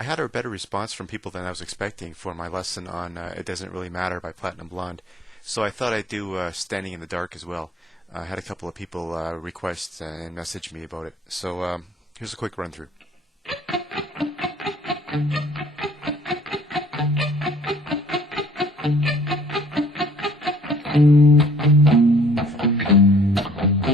I had a better response from people than I was expecting for my lesson on It Doesn't Really Matter by Platinum Blonde. So I thought I'd do Standing in the Dark as well. I had a couple of people request and message me about it. So here's a quick run through.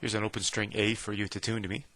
Here's an open string A for you to tune to me.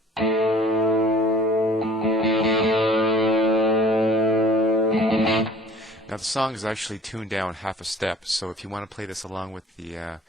Now the song is actually tuned down half a step, so if you want to play this along with the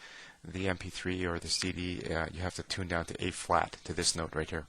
MP3 or the CD, you have to tune down to A flat, to this note right here.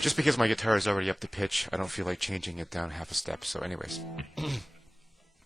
Just because my guitar is already up to pitch, I don't feel like changing it down half a step. So anyways,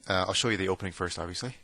I'll show you the opening first, obviously.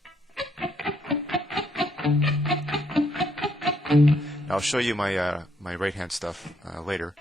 I'll show you my my right hand stuff later.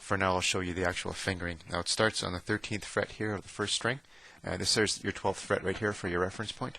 For now, I'll show you the actual fingering. Now it starts on the 13th fret here of the first string. This is your 12th fret right here for your reference point.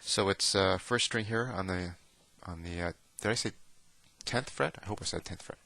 So it's first string here on the did I say 10th fret? I hope I said 10th fret.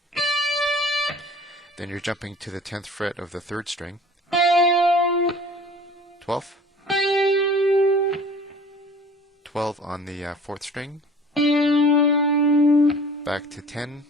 Then you're jumping to the 10th fret of the third string. 12th. 12 on the 4th string. Back to 10.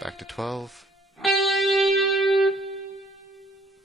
Back to 12.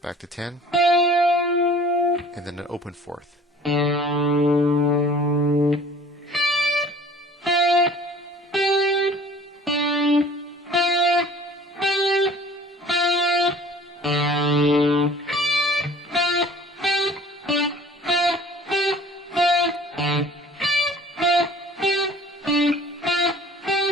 Back to 10. And then an open 4th.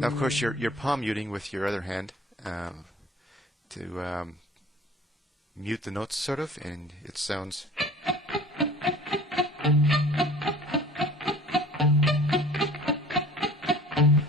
Now, of course, you're palm muting with your other hand to mute the notes, sort of, and it sounds.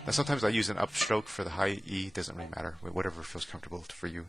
Now, sometimes I use an upstroke for the high E. Doesn't really matter. Whatever feels comfortable for you.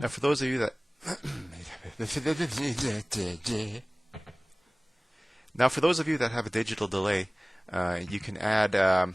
Now, for those of you that have a digital delay, you can add a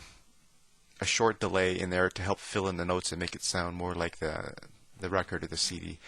short delay in there to help fill in the notes and make it sound more like the record or the CD.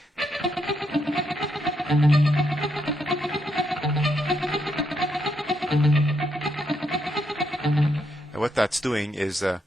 And what that's doing is you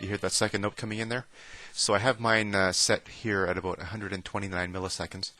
hear that second note coming in there? So I have mine set here at about 129 milliseconds.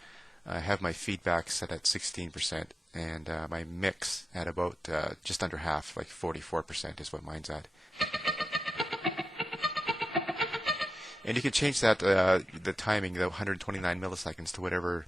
I have my feedback set at 16%, and my mix at about just under half, like 44% is what mine's at. And you can change that, the timing, the 129 milliseconds, to whatever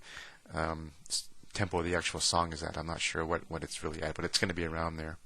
tempo the actual song is at. I'm not sure what it's really at, but it's going to be around there.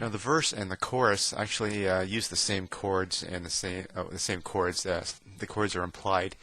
Now the verse and the chorus actually use the same chords and the same chords. The chords are implied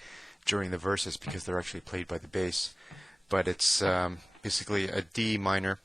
during the verses because they're actually played by the bass. But it's basically a D minor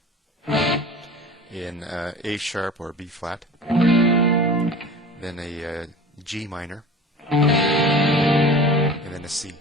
in A sharp or B flat, then a G minor, and then a C.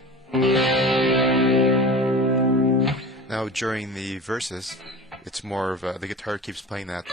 Now during the verses, it's more of the guitar keeps playing that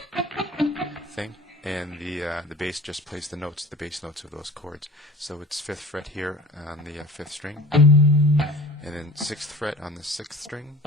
thing, and the bass just plays the notes, the bass notes of those chords. So it's 5th fret here on the 5th string, and then 6th fret on the 6th string,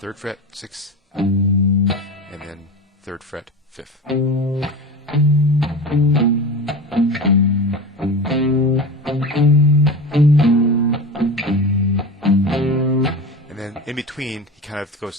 3rd fret 6th, and then 3rd fret 5th. And then in between, he kind of goes.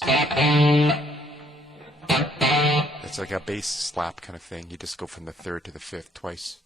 It's like a bass slap kind of thing. You just go from the 3rd to the 5th twice.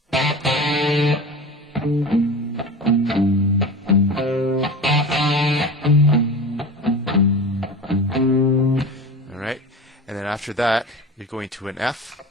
After that, you're going to an F,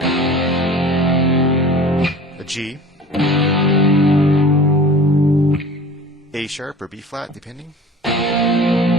a G, A sharp or B flat, depending, then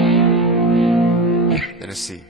a C.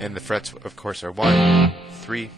And the frets, of course, are 1, 3,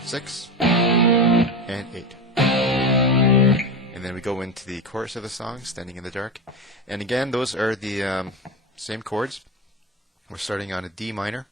6, and 8. And then we go into the chorus of the song, Standing in the Dark. And again, those are the same chords. We're starting on a D minor.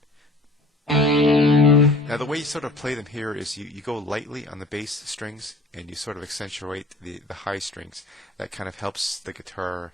Now the way you sort of play them here is you go lightly on the bass strings and you sort of accentuate the high strings. That kind of helps the guitar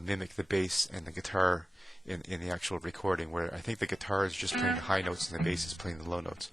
mimic the bass and the guitar in the actual recording, where I think the guitar is just playing the high notes and the bass is playing the low notes.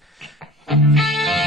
And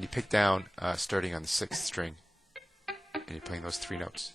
you pick down starting on the 6th string and you're playing those 3 notes.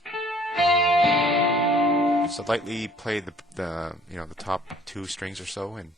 So lightly play the top 2 strings or so, and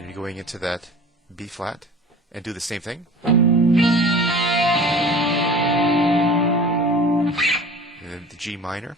you're going into that B flat and do the same thing. And then the G minor,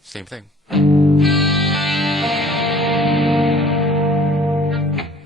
same thing. And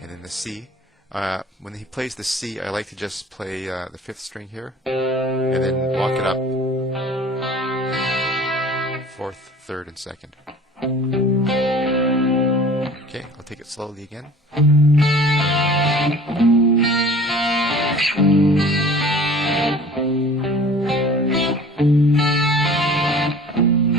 then the C. When he plays the C, I like to just play the 5th string here and then walk it up 4th, 3rd, and 2nd. Okay, I'll take it slowly again. And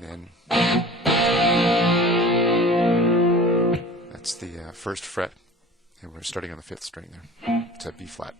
then that's the 1st fret, and we're starting on the 5th string there. It's a B flat.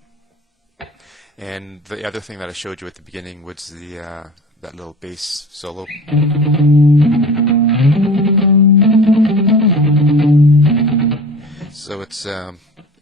And the other thing that I showed you at the beginning was the that little bass solo. So it's it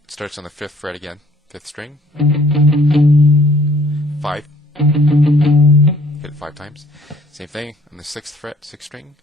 starts on the 5th fret again, 5th string, 5, hit it 5 times. Same thing on the 6th fret, 6th string.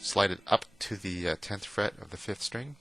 Slide it up to the 10th fret of the 5th string.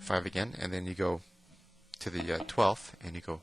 5 again, and then you go to the 12th, and you go.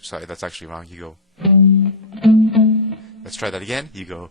Sorry, that's actually wrong. You go. Let's try that again. You go